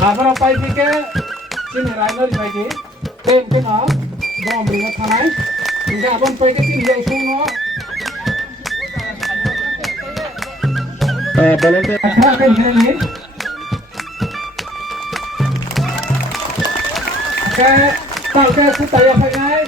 Abang apa ini ke sini Rainer lagi, tem kenal, dom beri makan. Enggak abang pergi ke sini yang semua. Boleh tu. Apa kan ini? Ke tak ke supaya pergi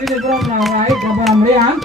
sini belum naik, gambar meriang.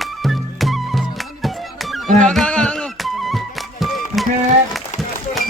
Oke,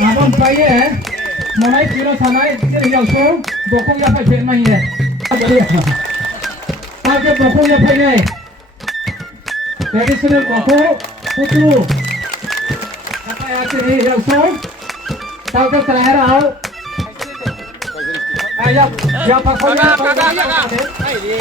abang pergi Manai kira sanai kira yang so, bokong yang pakai main ni. Tapi bokong yang pakai ni. Tradisional bokong putu. Apa yang kiri yang so, tahu ke terakhir awal. Yang pakai ni.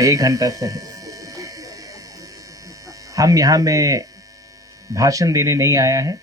एक घंटा से है। हम यहाँ में भाषण देने नहीं आया है,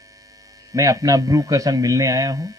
मैं अपना ब्रू का संग मिलने आया हूँ।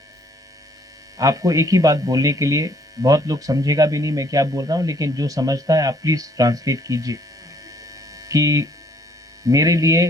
आपको एक ही बात बोलने के लिए, बहुत लोग समझेगा भी नहीं मैं क्या बोल रहा हूँ, लेकिन जो समझता है आप प्लीज ट्रांसलेट कीजिए कि मेरे लिए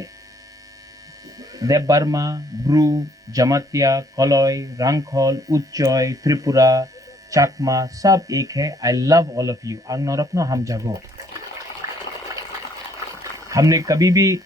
देव बर्मा, ब्रू, जमातिया, कलॉय, रांगखोल, उच्चॉय, त्रिपुरा, चाकमा सब एक है। I love all of you. आंग रखनो हम जगो। हमने कभी भी,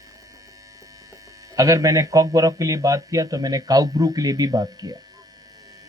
अगर मैंने कॉक बोरक के लिए बात किया तो मैंने काउ ब्रू के लिए भी बात किया।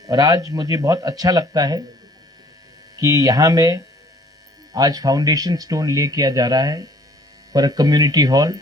और आज मुझे बहुत अच्छा लगता है कि यहाँ में आज फाउंडेशन स्टोन ले किया जा रहा है फॉर अ कम्युनिटी हॉल।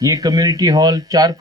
ये कम्युनिटी हॉल 4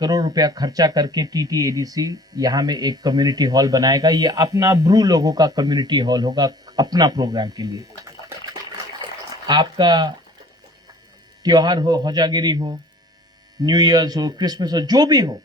करोड़ रुपया खर्चा करके TTADC यहाँ में एक कम्युनिटी हॉल बनाएगा। ये अपना ब्रू लोगों का कम्युनिटी हॉल होगा, अपना प्रोग्राम के लिए। आपका त्योहार हो, होजागिरी हो, न्यू ईयर्स हो, क्रिसमस हो, जो भी हो,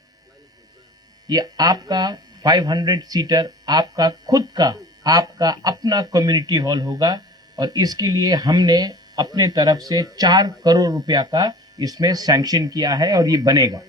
ये आपका 500 सीटर आपका खुद का, आपका अपना कम्युनिटी हॉल होगा। और इसके लिए हमने अपने तरफ से 4 करोड़ रुपया का इसमें सैंक्शन किया है और ये बनेगा।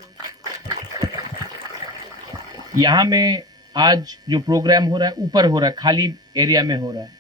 यहाँ में आज जो प्रोग्राम हो रहा है ऊपर हो रहा है, खाली एरिया में हो रहा है।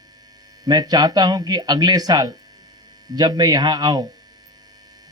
मैं चाहता हूं कि अगले साल जब मैं यहाँ आऊं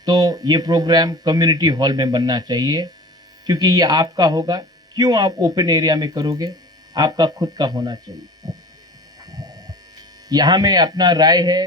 तो ये प्रोग्राम कम्युनिटी हॉल में बनना चाहिए, क्योंकि ये आपका होगा। क्यों आप ओपन एरिया में करोगे? आपका खुद का होना चाहिए। यहाँ में अपना राय है,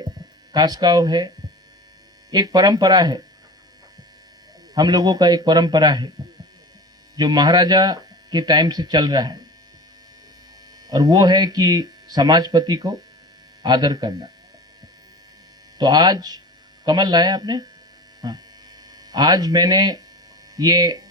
कास्काव है, एक परंपरा है, हम लोगों का एक परंपरा है जो महाराजा के टाइम से चल रहा है, और वो है कि समाजपति को आदर करना। तो आज कमल लाया आपने? हाँ, आज मैंने ये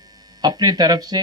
अपने तरफ से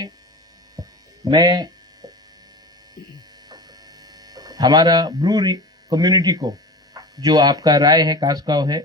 मैं हमारा ब्रू कम्युनिटी को, जो आपका राय है, कास्काव है,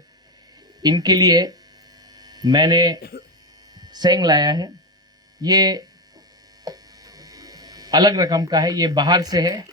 इनके लिए मैंने सेंग लाया है। ये अलग रकम का है, ये बाहर से है।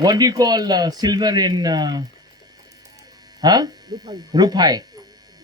What do you call silver in रुपाई।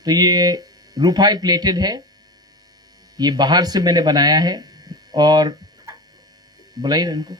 तो ये रुपाई प्लेटेड है, ये बाहर से मैंने बनाया है। और बुलाइए इनको,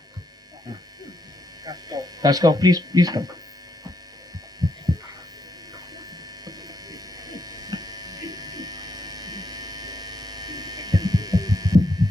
कास्काव प्लीज प्लीज कम।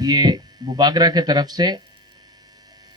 ये बुबागरा के तरफ से,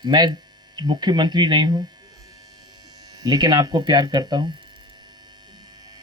मैं मुख्यमंत्री नहीं हूं, लेकिन आपको प्यार करता हूं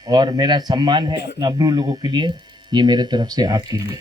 और मेरा सम्मान है अपना ब्रू लोगों के लिए। ये मेरे तरफ से आपके लिए।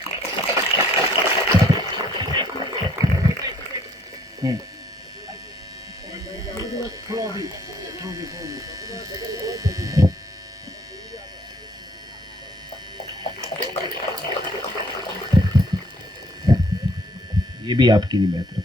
ये भी आपके लिए मेरे तरफ,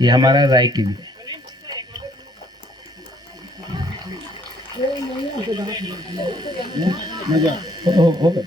ये हमारा राय के लिए। होगा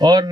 और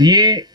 ये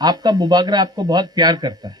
आपका बुबागरा आपको बहुत प्यार करता है,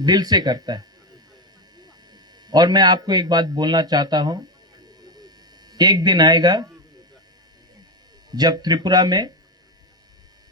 दिल से करता है। और मैं आपको एक बात बोलना चाहता हूं, एक दिन आएगा जब त्रिपुरा में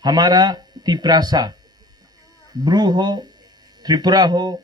हमारा तिप्रासा, ब्रू हो, त्रिपुरा हो,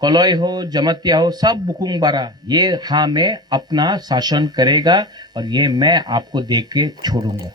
कलॉय हो, जमतिया हो, सब बुकुंग बारा, ये हाँ में अपना शासन करेगा और ये मैं आपको देख के छोड़ूंगा।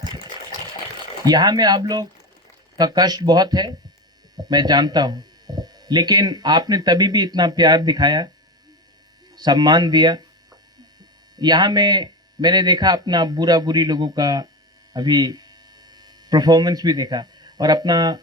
यहां में आप लोग का कष्ट बहुत है, मैं जानता हूं, लेकिन आपने तभी भी इतना प्यार दिखाया, सम्मान दिया। यहां में मैंने देखा अपना बुरा बुरी लोगों का अभी परफॉर्मेंस भी देखा, और अपना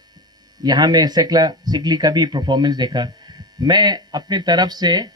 यहां में सिकली का भी परफॉर्मेंस देखा। मैं अपनी तरफ से,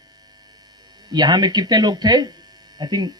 यहां में कितने लोग थे? आई थिंक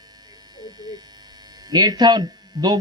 8 था, और दो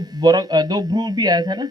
ब्रू भी आया था ना।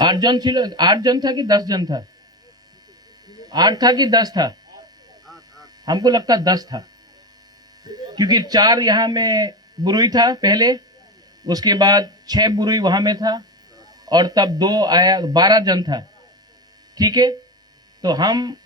8 जन थी, 8 जन था कि 10 जन था? 8 था कि 10 था? हमको लगता 10 था, क्योंकि 4 यहां में बुरुई था पहले, उसके बाद 6 बुरुई वहां में था, और तब 2 आया, 12 जन था। ठीक है, तो हम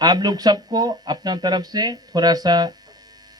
आप लोग सबको अपना तरफ से थोड़ा सा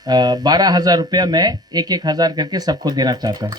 12,000 रुपया मैं 1,000 करके सबको देना चाहता हूं।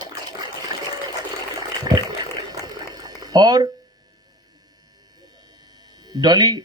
और डॉली,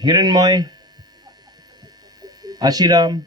हिरणमय, आशीराम,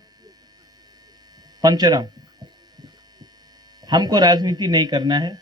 पंचराम, हमको राजनीति नहीं करना है,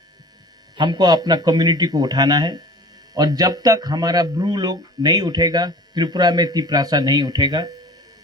हमको अपना कम्युनिटी को उठाना है। और जब तक हमारा ब्रू लोग नहीं उठेगा, त्रिपुरा में तिप्रासा नहीं उठेगा,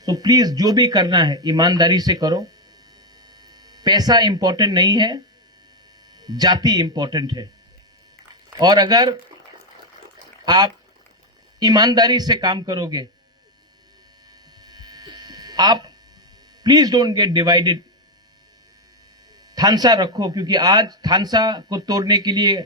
तो प्लीज जो भी करना है ईमानदारी से करो। पैसा इंपॉर्टेंट नहीं है, जाति इंपॉर्टेंट है। और अगर आप ईमानदारी से काम करोगे, आप प्लीज डोंट गेट डिवाइडेड। थानसा रखो, क्योंकि आज थानसा को तोड़ने के लिए,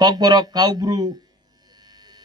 कॉकबोरॉक, काउब्रू,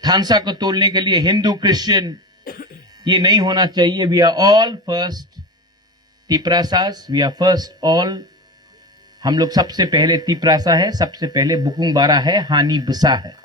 थानसा को तोड़ने के लिए हिंदू क्रिश्चियन, ये नहीं होना चाहिए। We are all first Tiprasas, we are first all. हम लोग सबसे पहले तिप्रासा है, सबसे पहले बुकुंग बारा है, हानि बिसा है।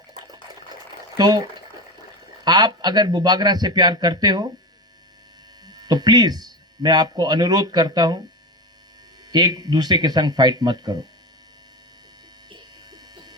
तो आप अगर बुबागरा से प्यार करते हो तो प्लीज मैं आपको अनुरोध करता हूं, एक दूसरे के संग फाइट मत करो।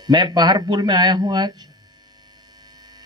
मैं पहाड़पुर में आया हूं आज,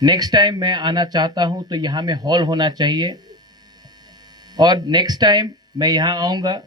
नेक्स्ट टाइम मैं आना चाहता हूं तो यहां में हॉल होना चाहिए। और नेक्स्ट टाइम मैं यहां आऊंगा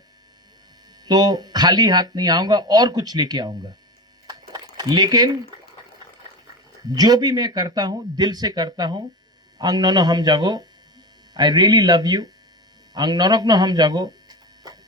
तो खाली हाथ नहीं आऊंगा, और कुछ लेके आऊंगा। लेकिन जो भी मैं करता हूं दिल से करता हूं। अंग नोनो हम जागो, आई रियली लव यू। अंग नोनक नो हम जागो।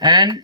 एंड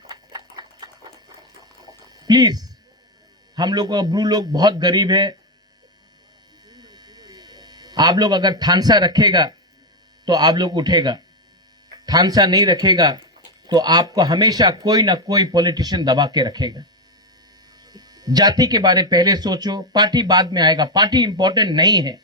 प्लीज, हम लोग ब्रू लोग बहुत गरीब है। आप लोग अगर थानसा रखेगा तो आप लोग उठेगा, थानसा नहीं रखेगा तो आपको हमेशा कोई ना कोई पॉलिटिशियन दबा के रखेगा। जाति के बारे पहले सोचो, पार्टी बाद में आएगा। पार्टी इंपॉर्टेंट नहीं है,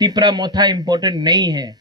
तिपरा मोथा इंपॉर्टेंट नहीं है,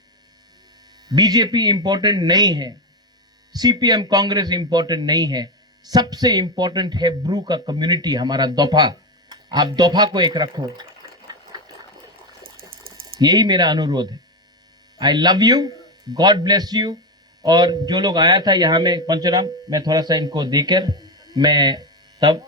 बीजेपी इंपॉर्टेंट नहीं है, सीपीएम कांग्रेस इंपॉर्टेंट नहीं है। सबसे इंपॉर्टेंट है ब्रू का कम्युनिटी, हमारा दोफा। आप दोफा को एक रखो, यही मेरा अनुरोध है। I love you, God bless you. और जो लोग आया था यहां में पंचराम, मैं थोड़ा सा इनको देकर मैं तब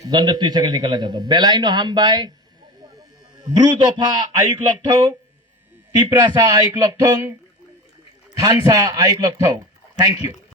गंधत्वी से निकलना चाहता हूं। बेलाइनो हम बाय ब्रू दोफा आयुक लक्थो, तिपरासा आयुक लक्थोंग, थानसा आयुक लक्थो। Thank you.